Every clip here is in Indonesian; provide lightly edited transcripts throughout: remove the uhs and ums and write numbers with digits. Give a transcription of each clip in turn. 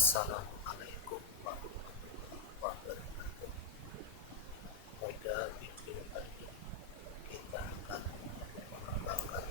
Assalamualaikum warahmatullahi wabarakatuh. Pada video kali ini kita akan mengembangkan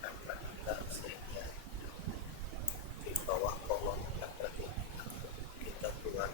kata-kata sehingga di bawah kolom kata ini kita buat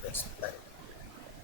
backslash,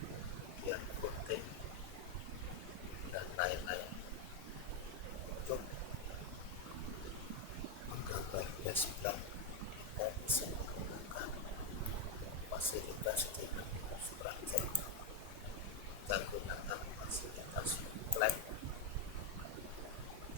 kemudian kutip dan lain-lain. Untuk menggambar backslash kita bisa menggunakan fasilitas di structure. Kita gunakan fasilitas flag.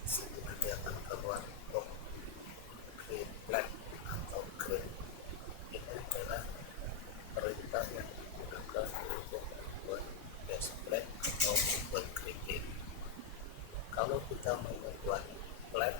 Di sini nanti akan keluar untuk green flag atau green. Ini adalah perintah yang digunakan untuk membuat base flag atau membuat gripping. Kalau kita mau membuat flag,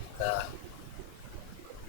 kita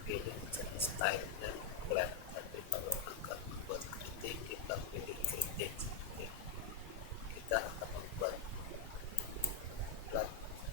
pilih jenis stylenya flag. Tapi kalau akan membuat kritik, kita pilih kritik. Kita akan membuat flag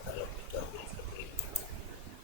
terlebih dahulu seperti ini.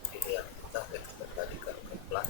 Pilihan kita kembalikan ke flag.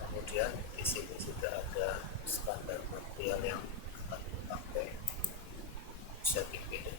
Kemudian di sini sudah ada standar material yang akan dipakai, bisa dipilih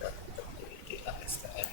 dan terdiri di ASTM.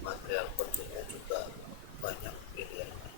Material kodenya juga banyak pilihannya.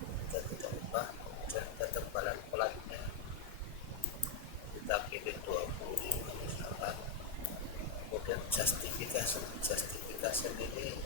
Kita tidak lupa dan ketebalan platnya kita pilih 25 misalkan. Kemudian justification ini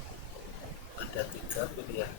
ada 3 pilihan,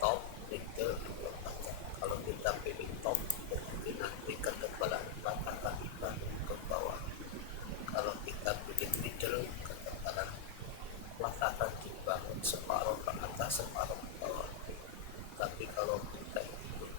top, middle, atau bottom. Kalau kita pilih top, berarti nanti ketebalan plat akan dibangun ke bawah. Kalau kita pilih middle, ketebalan plat akan dibangun separuh ke atas, separuh ke bawah. Tapi kalau kita pilih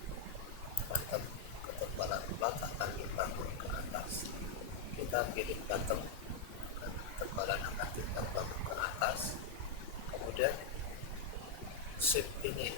bottom, ketebalan plat akan dibangun ke atas. Kita pilih bottom, ketebalan akan dibangun ke atas. Kemudian shape ini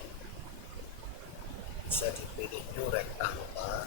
bisa dipilih new rectangular,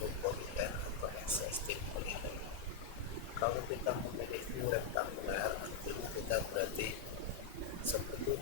new polygon, atau existing polygon. Kalau kita memilih new rectangular, artinya kita berarti sebelum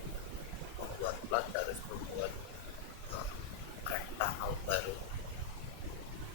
membuat plat harus membuat rectangle baru.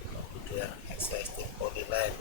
Kemudian existing polygon,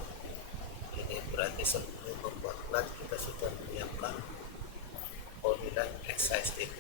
ini berarti sebelum membuat plat kita sudah menyiapkan polygon existing.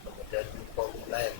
Kemudian polyline,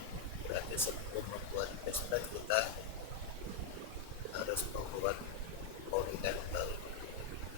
berarti sebelum membuat base plate kita harus membuat polyline baru.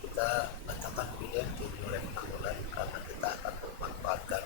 Kita katakan pilihan di new rectangular karena kita akan memanfaatkan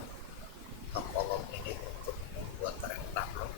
kolom ini untuk membuat rectangle,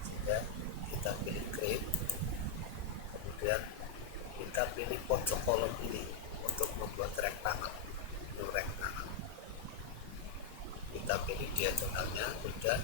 sehingga kita pilih green. Kemudian kita pilih pojok kolom ini untuk membuat rectangle, new rectangle. Kita pilih diagonalnya, sudah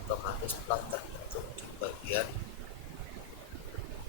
otomatis plat terbentuk di bagian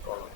kolom.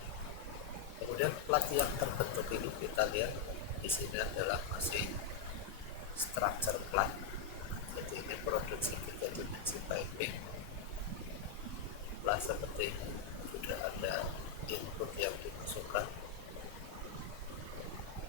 Kemudian plat yang terbentuk ini kita lihat di sini adalah masih structure plat. Jadi ini produksi 3 dimensi piping. Plat seperti ini sudah ada input yang dimasukkan.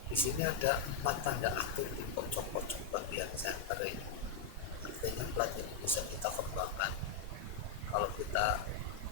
Di sini ada 4 tanda aktif di pojok-pojok bagian center ini. Artinya plat ini bisa kita kembangkan. Kalau kita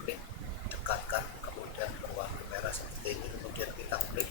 klik dekatkan, kemudian berwarna merah seperti ini, kemudian kita klik,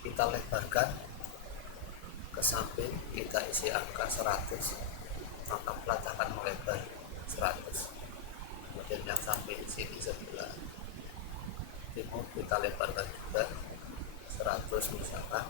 kita lebarkan ke samping, kita isi angka 100, maka plat akan melebar 100. Kemudian yang samping sini sebelah timur kita lebarkan juga 100 misalkan.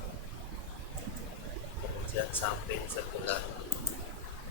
Kemudian samping sebelah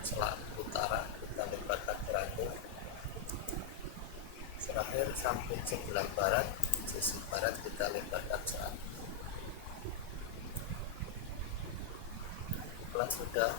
selatan utara kita lebarkan 100. Terakhir samping sebelah barat, sisi barat kita lebarkan 100. Plat sudah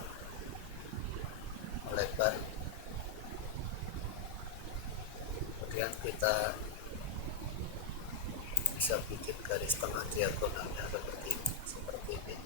melebar. Kemudian kita bisa bikin garis tengah diagonalnya seperti ini.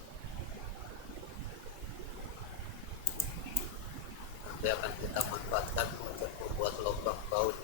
Nanti akan kita manfaatkan untuk membuat lubang baut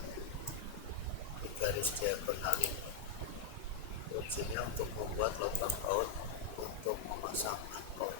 di garis diagonal ini. Fungsinya untuk membuat lubang baut untuk memasang angkot.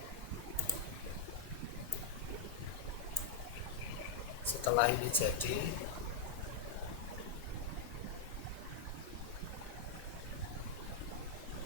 Setelah ini jadi,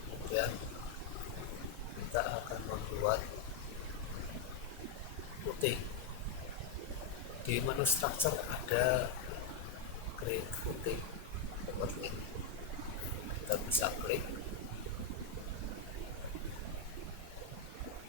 kemudian kita akan membuat footing. Di menu structure ada create footing seperti ini. Kita bisa klik,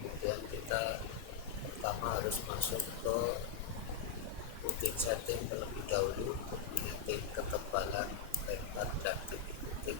kemudian kita pertama harus masuk ke footing setting terlebih dahulu, setting ketebalan, lebar, dan titik footing.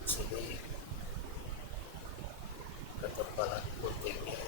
Di sini ketebalan footingnya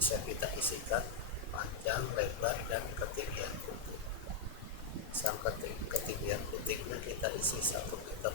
bisa kita isikan panjang, lebar, dan ketinggian footing. Sampai ketinggian footingnya kita isi 1 meter.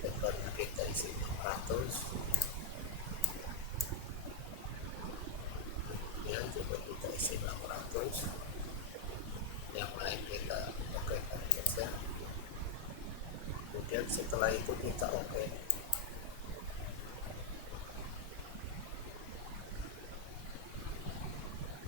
Lebarnya kita isi 600. Kemudian juga kita isi 600. Yang lain kita oke saja. Kemudian setelah itu kita oke.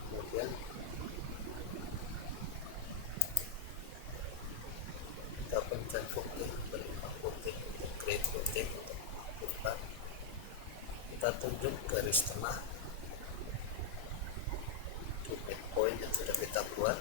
Kemudian kita pencet footing, berikan footing untuk create footing untuk aktifkan. Kita tunjuk garis tengah di midpoint yang sudah kita buat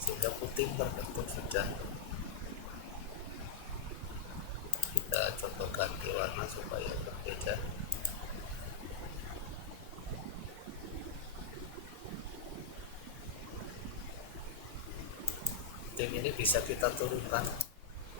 sehingga footing terbentuk sudah. Kita coba ganti warna supaya berbeda. Footing ini bisa kita turunkan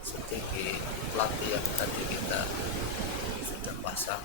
setinggi pelatih yang tadi kita sudah pasang.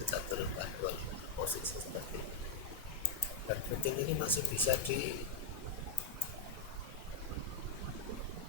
Kita turunkan 25 posisi seperti ini. Dan footing ini masih bisa di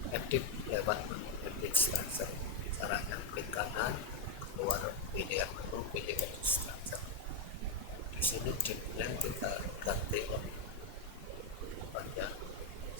edit lewat edit structure. Caranya klik kanan, keluar pilih menu, pilih edit structure. Di sini dipnya kita ganti panjang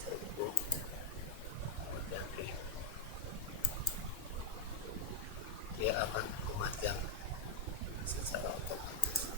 1000, kemudian dia akan memanjang secara otomatis.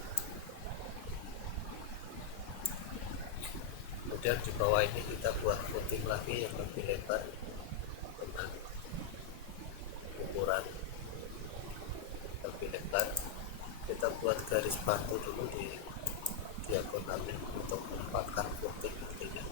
Kemudian di bawah ini kita buat footing lagi yang lebih lebar dengan ukuran lebih lebar. Kita buat garis batu dulu di diagonalnya untuk menempatkan footing. Artinya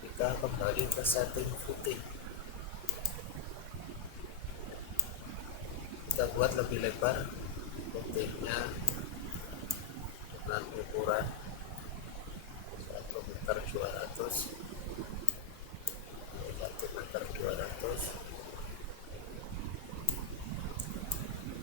kita kembali ke setting footing, kita buat lebih lebar footingnya dengan ukuran 1 meter 200, 1 meter 200.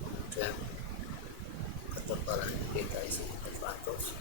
Kemudian ketebalan kita isi 400.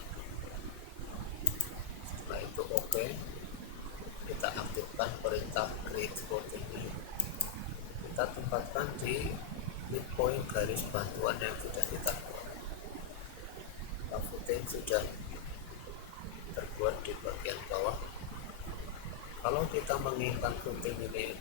Setelah itu oke, kita aktifkan perintah create footing ini. Kita tempatkan di midpoint garis bantuan yang sudah kita buat. Footing sudah terbuat di bagian bawah. Kalau kita menginginkan footing ini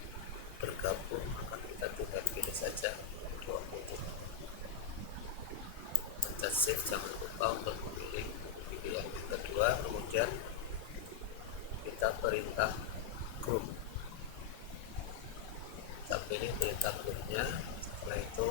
bergabung, maka kita tinggal pilih saja dua footing. Pencet shift, jangan lupa untuk memilih yang kedua. Kemudian kita perintah group, kita pilih perintah groupnya. Setelah itu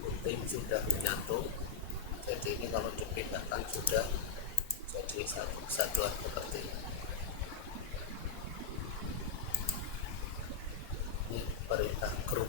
footing sudah menyatu. Jadi ini kalau dipindahkan sudah jadi satu kesatuan seperti ini. Ini perintah grup.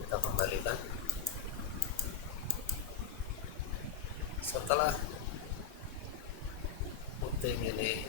Kita kembalikan. Setelah footing ini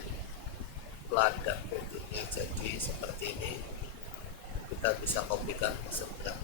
peladak footingnya jadi seperti ini, kita bisa kopikan ke sebelah.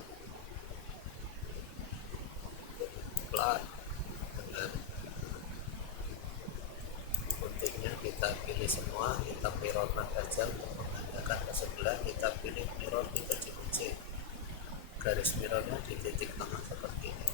Plat dengan footingnya kita pilih semua, kita mirrorkan saja untuk menggandakan ke sebelah. Kita pilih mirror, kita dikunci garis mirrornya di titik tengah seperti ini.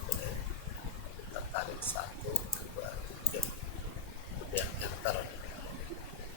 Kita tarik 1, 2, 3, kemudian enter,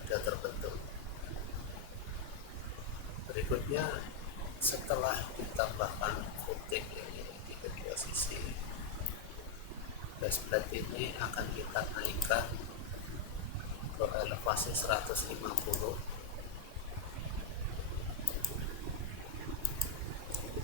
sudah terbentuk. plate ini akan kita naikkan ke elevasi 150.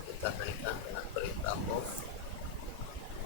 Kita naikkan dengan perintah move.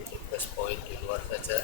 Ini base point di luar saja,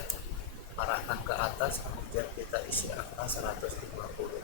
arahkan ke atas, kemudian kita isi angka 150.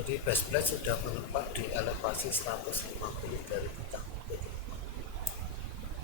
Jadi base plate sudah menetap di elevasi 150 dari bintang bukit,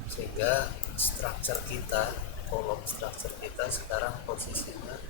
sehingga structure kita, kolom structure kita sekarang posisinya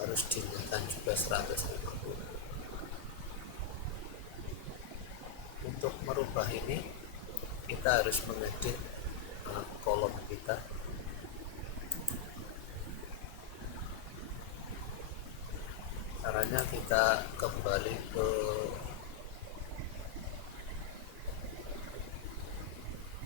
harus dinaikkan juga 150. Untuk merubah ini kita harus mengedit kolom kita. Caranya kita kembali ke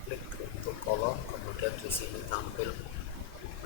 klik untuk kolom, kemudian di sini tampil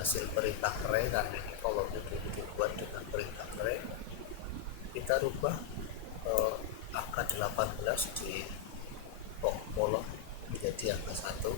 hasil perintah array, karena ini kolomnya dibuat dengan perintah array. Kita rubah angka 18 di box kolom menjadi angka 1,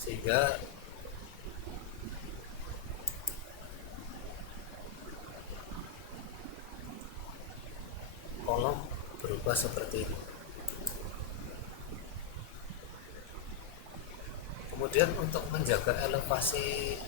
sehingga kolom berubah seperti ini. Kemudian untuk menjaga elevasi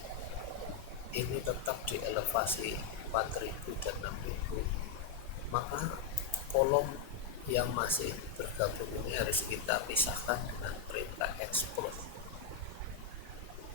ini tetap di elevasi 4000 dan 6000, maka kolom yang masih tergabung ini harus kita pisahkan dengan perintah explode.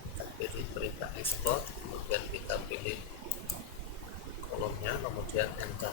Kita pilih perintah explode, kemudian kita pilih kolomnya, kemudian enter.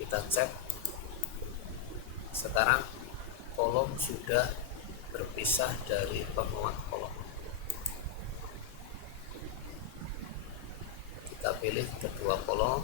Kita cek, sekarang kolom sudah berpisah dari penguat kolom. Kita pilih kedua kolom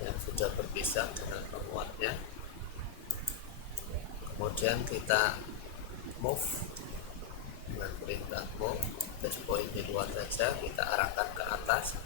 yang sudah berpisah dengan penguatnya, kemudian kita move dengan perintah move. Base point di luar saja, kita arahkan ke atas,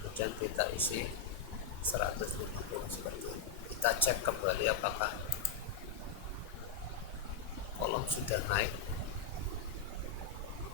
kemudian kita isi 150 seperti ini. Kita cek kembali apakah kolom sudah naik,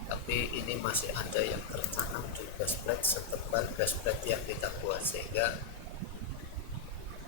tapi ini masih ada yang tertanam di base plate setebal base plate yang kita buat, sehingga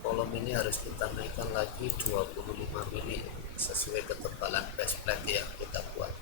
kolom ini harus kita naikkan lagi 25 mili sesuai ketebalan base plate yang kita buat.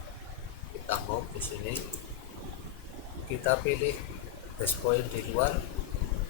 Kita mau di sini, kita pilih base point di luar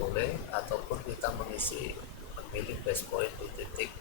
boleh, ataupun kita memilih base point di titik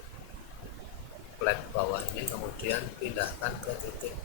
plate bawah ini, kemudian pindahkan ke titik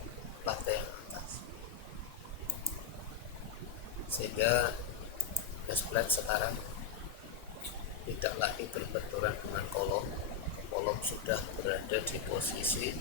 plate yang atas, sehingga base plate sekarang tidak lagi berbenturan dengan kolom. Kolom sudah berada di posisi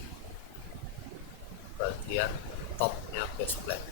bagian topnya base plate.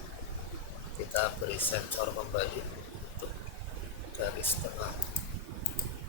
Kita beri sensor kembali untuk garis tengah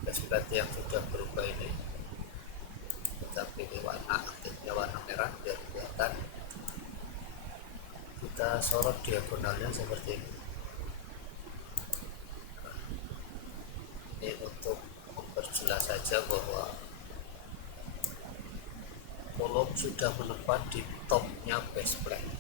base plate yang sudah berubah ini. Kita pilih warna aktifnya warna merah biar kelihatan. Kita sorot diagonalnya seperti ini. Ini untuk memperjelas saja bahwa kolom sudah menetap di topnya base plate,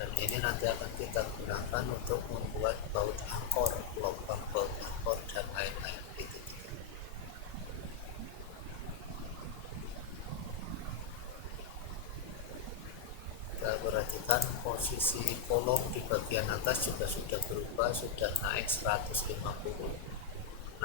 dan ini nanti akan kita gunakan untuk membuat baut angkor, lubang baut angkor dan lain-lain. Kita perhatikan posisi kolom di bagian atas juga sudah berubah, sudah naik 150.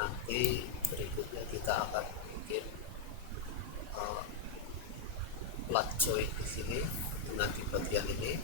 Nanti berikutnya kita akan bikin plat join di sini dengan di bagian ini,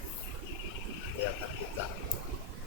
nanti akan kita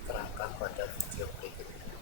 terangkan pada video berikutnya.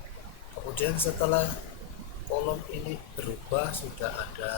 Kemudian setelah kolom ini berubah, sudah ada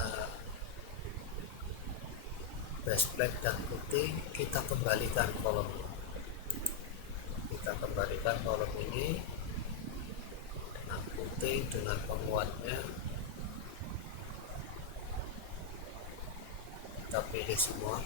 base plate dan putih, kita kembalikan kolom ini. Kita kembalikan kolom ini dengan putih dengan penguatnya. Kita pilih semua,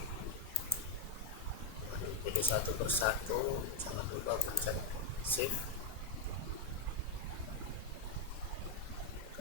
pilih satu persatu, jangan lupa pencet shift.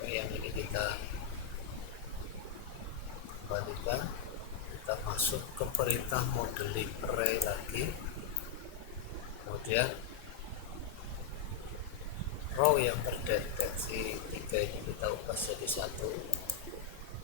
yang ini kita kembalikan, kita masuk ke perintah modeling array lagi, kemudian row yang terdeteksi 3 ini kita ubah jadi 1,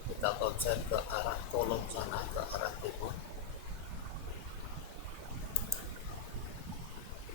kita konsen ke arah kolom sana, ke arah timur,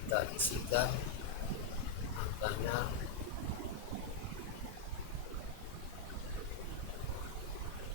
kita isikan angkanya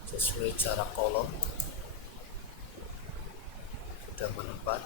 sesuai jarak kolom, sudah menempat.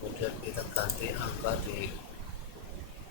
Kemudian kita ganti angka di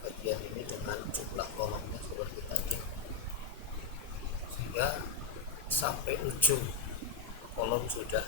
bagian ini dengan jumlah kolomnya seperti tadi, sehingga sampai ujung kolom sudah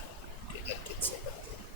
diedit seperti ini.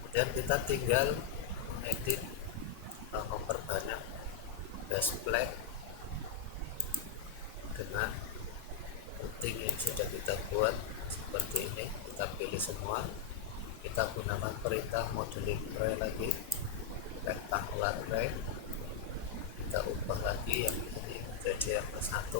Kemudian kita tinggal mengedit, memperbanyak base plate dengan routing yang sudah kita buat seperti ini. Kita pilih semua, kita gunakan perintah modeling array lagi, rectangular array, kita ubah lagi yang ini menjadi yang ke-1,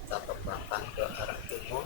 kita kembangkan ke arah timur,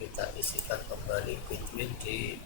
kita isikan kembali between di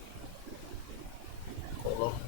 kolom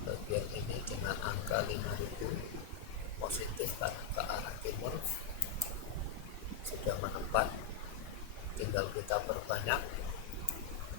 bagian ini dengan angka 5000 positif karena ke arah timur, sudah menempat. Tinggal kita perbanyak,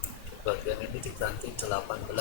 di bagian ini diganti 18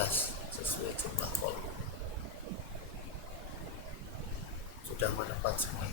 sesuai jumlah kolom, sudah menempat semua.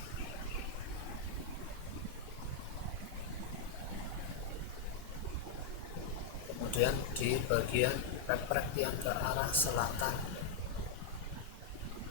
Kemudian di bagian rek yang ke arah selatan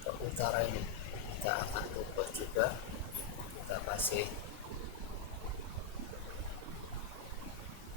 ke utara ini kita akan ubah juga, kita kasih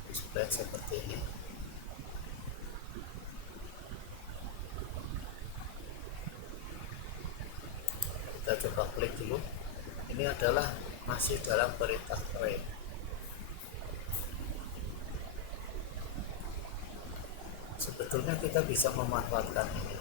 display seperti ini. Kita coba klik dulu, ini adalah masih dalam perintah array. Sebetulnya kita bisa memanfaatkan ini,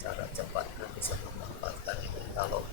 cara cepatnya bisa memanfaatkan ini kalau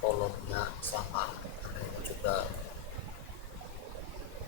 kolomnya sama, karena ini juga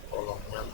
kolomnya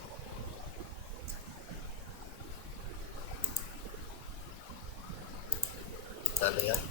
kita lihat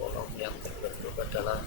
kolom yang terbentuk adalah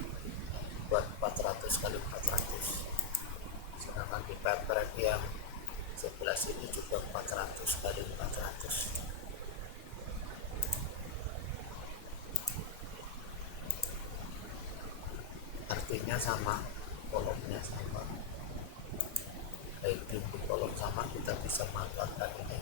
buat 400 kali 400, sedangkan di paper yang sebelah sini juga 400 kali 400. Artinya sama, kolomnya sama, baik di kolom sama, kita bisa manfaatkan ini.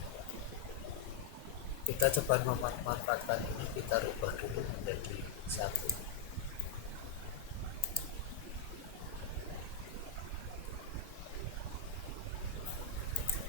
Kita coba memanfaatkan ini, kita rubah dulu menjadi 1.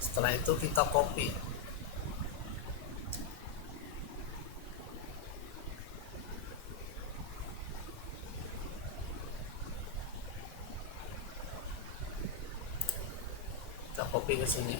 Setelah itu kita copy, kita copy ke sini,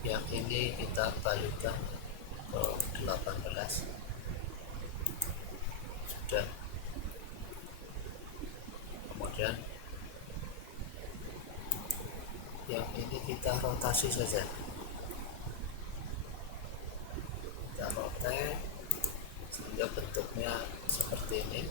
yang ini kita balikkan ke 18, sudah. Kemudian yang ini kita rotasi saja, kita rotate sehingga bentuknya seperti ini,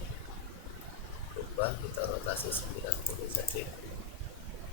berubah, kita rotasi 90 saja.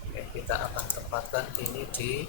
Oke, kita akan tempatkan ini di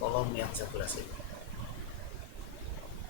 kolom yang sebelah sini.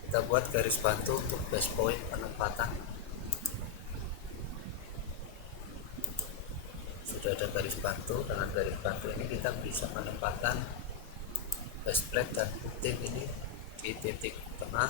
Kita buat garis bantu untuk base point penempatan. Sudah ada garis bantu, dengan garis bantu ini kita bisa menempatkan base plate dan routing ini di titik tengah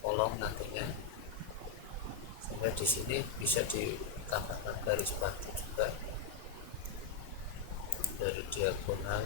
kolom nantinya, sehingga di sini bisa ditambahkan garis bantu juga dari diagonal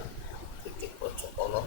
titik pojok kolom.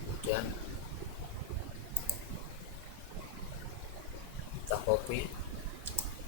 Kemudian kita copy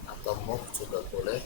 atau move juga boleh.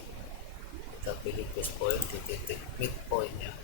Kita pilih base point di titik midpointnya,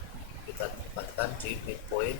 kita tempatkan di midpoint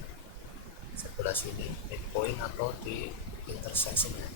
sebelah sini, midpoint atau di intersectionnya.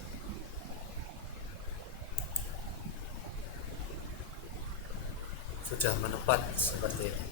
Sudah menepat seperti ini.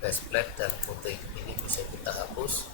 Baseplate dan putih ini bisa kita hapus.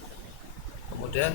Kemudian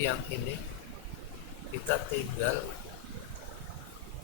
yang ini kita tinggal,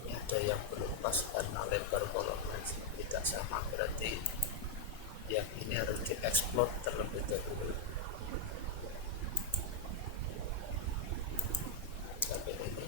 ini ada yang belum pas karena lebar kolomnya tidak sama, berarti yang ini harus diekspor terlebih dahulu. Sampai ini.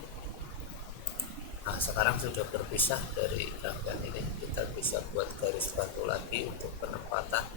Nah, sekarang sudah berpisah dari rangkaian ini, kita bisa buat garis batu lagi untuk penempatan.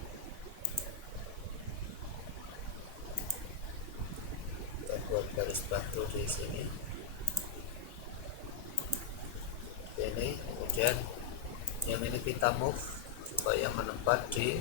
Kita buat garis batu di sini. Ini kemudian yang ini kita move supaya menempat di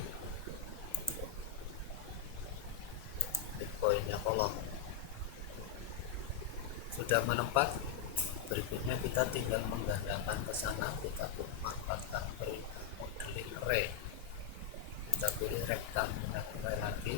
midpointnya kolom. Sudah menempat, berikutnya kita tinggal menggandakan ke sana. Kita manfaatkan perintah modeling array, kita pilih rectangular array lagi,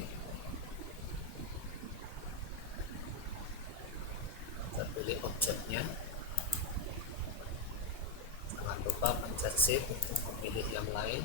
kita pilih objeknya, jangan lupa pencet shift untuk memilih yang lain.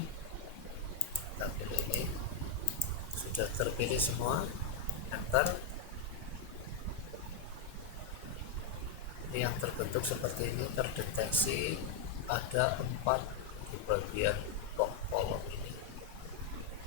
Kita pilih ini, sudah terpilih semua, enter. Ini yang terbentuk seperti ini, terdeteksi ada 4 di bagian kolom ini.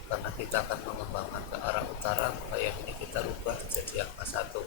Karena kita akan mengembangkan ke arah utara, maka yang ini kita rubah jadi angka 1.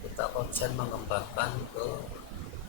Kita konsen mengembangkan ke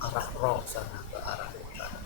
arah row sana, ke arah utara.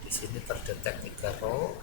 Di sini terdetek 3 row.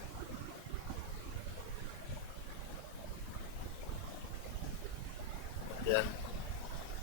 Kemudian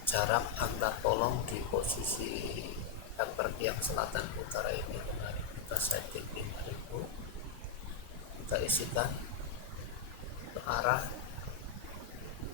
jarak antar kolom di posisi paper yang selatan utara ini kemarin kita setting 5000, kita isikan ke arah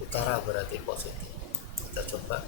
utara, berarti positif. Kita coba.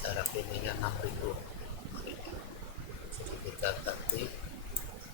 Jarak ininya 6000, jadi kita ganti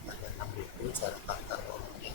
ada 6000 jarak antar kolomnya.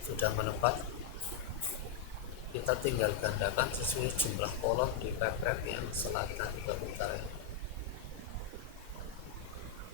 Sudah menempat, kita tinggal gandakan sesuai jumlah kolom di paper yang selatan ke utara.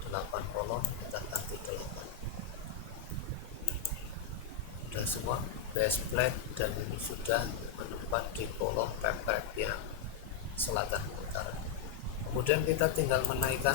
8 kolom, kita ganti 8. Sudah semua, base plate dan ini sudah menempat di kolom paper yang selatan ke utara. Kemudian kita tinggal menaikkan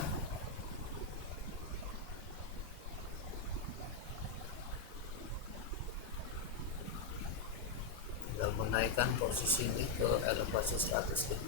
posisi ini ke elevasi 150.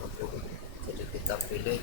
Jadi kita pilih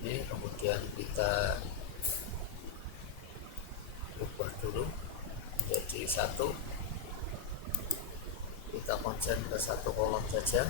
ini, kemudian kita ubah dulu menjadi 1. Kita konsen ke 1 kolom saja.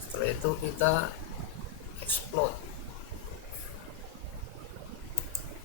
Setelah itu kita explode,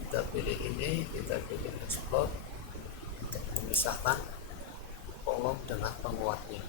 kita pilih ini, kita pilih explode untuk memisahkan kolom dengan penguatnya.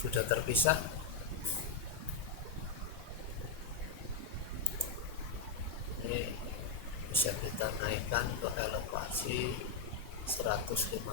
Sudah terpisah. Ini bisa kita naikkan ke elevasi 150,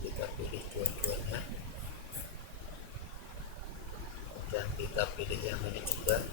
kita pilih dua-duanya, dan kita pilih yang ini juga.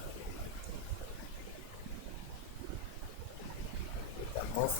Kita move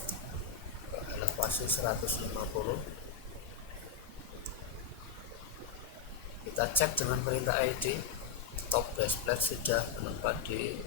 ke elevasi 150. Kita cek dengan perintah ID, top base plate sudah menempat di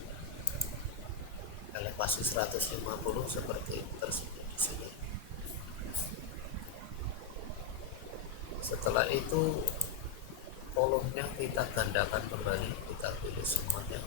elevasi 150 seperti tersebut di sini. Setelah itu kolomnya kita gandakan kembali, kita pilih semuanya,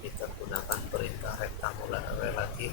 kita gunakan perintah rectangular array lagi,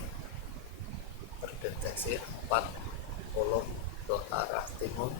terdeteksi 4 kolom ke arah timur,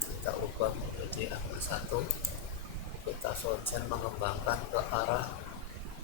kita ubah menjadi angka 1, kita sonsen mengembangkan ke arah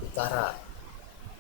utara.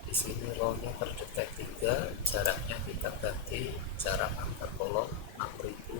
Di sini rollnya terdetek 3, jaraknya kita ganti jarak antar kolom 6000,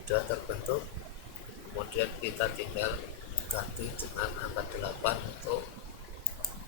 sudah terbentuk. Kemudian kita tinggal ganti dengan angka 8 untuk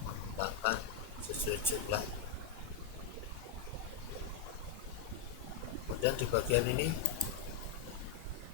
mengembangkan sesuai jumlah. Kemudian di bagian ini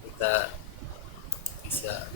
kita bisa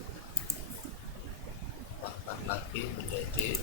kembangkan lagi menjadi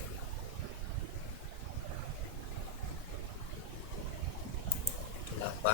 8.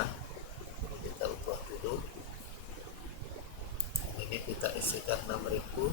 Ini kita ubah dulu, ini kita isikan 6000.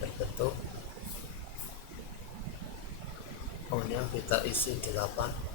Terbentuk. Kemudian kita isi 8,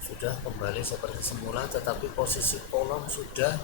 sudah kembali seperti semula, tetapi posisi kolom sudah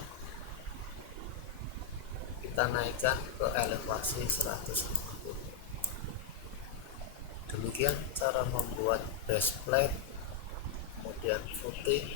kita naikkan ke elevasi 150. Demikian cara membuat base plate, kemudian footing,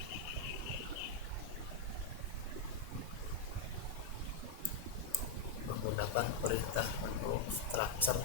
menggunakan perintah menu structure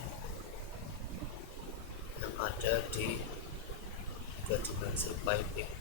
yang ada di 3 dimensi piping.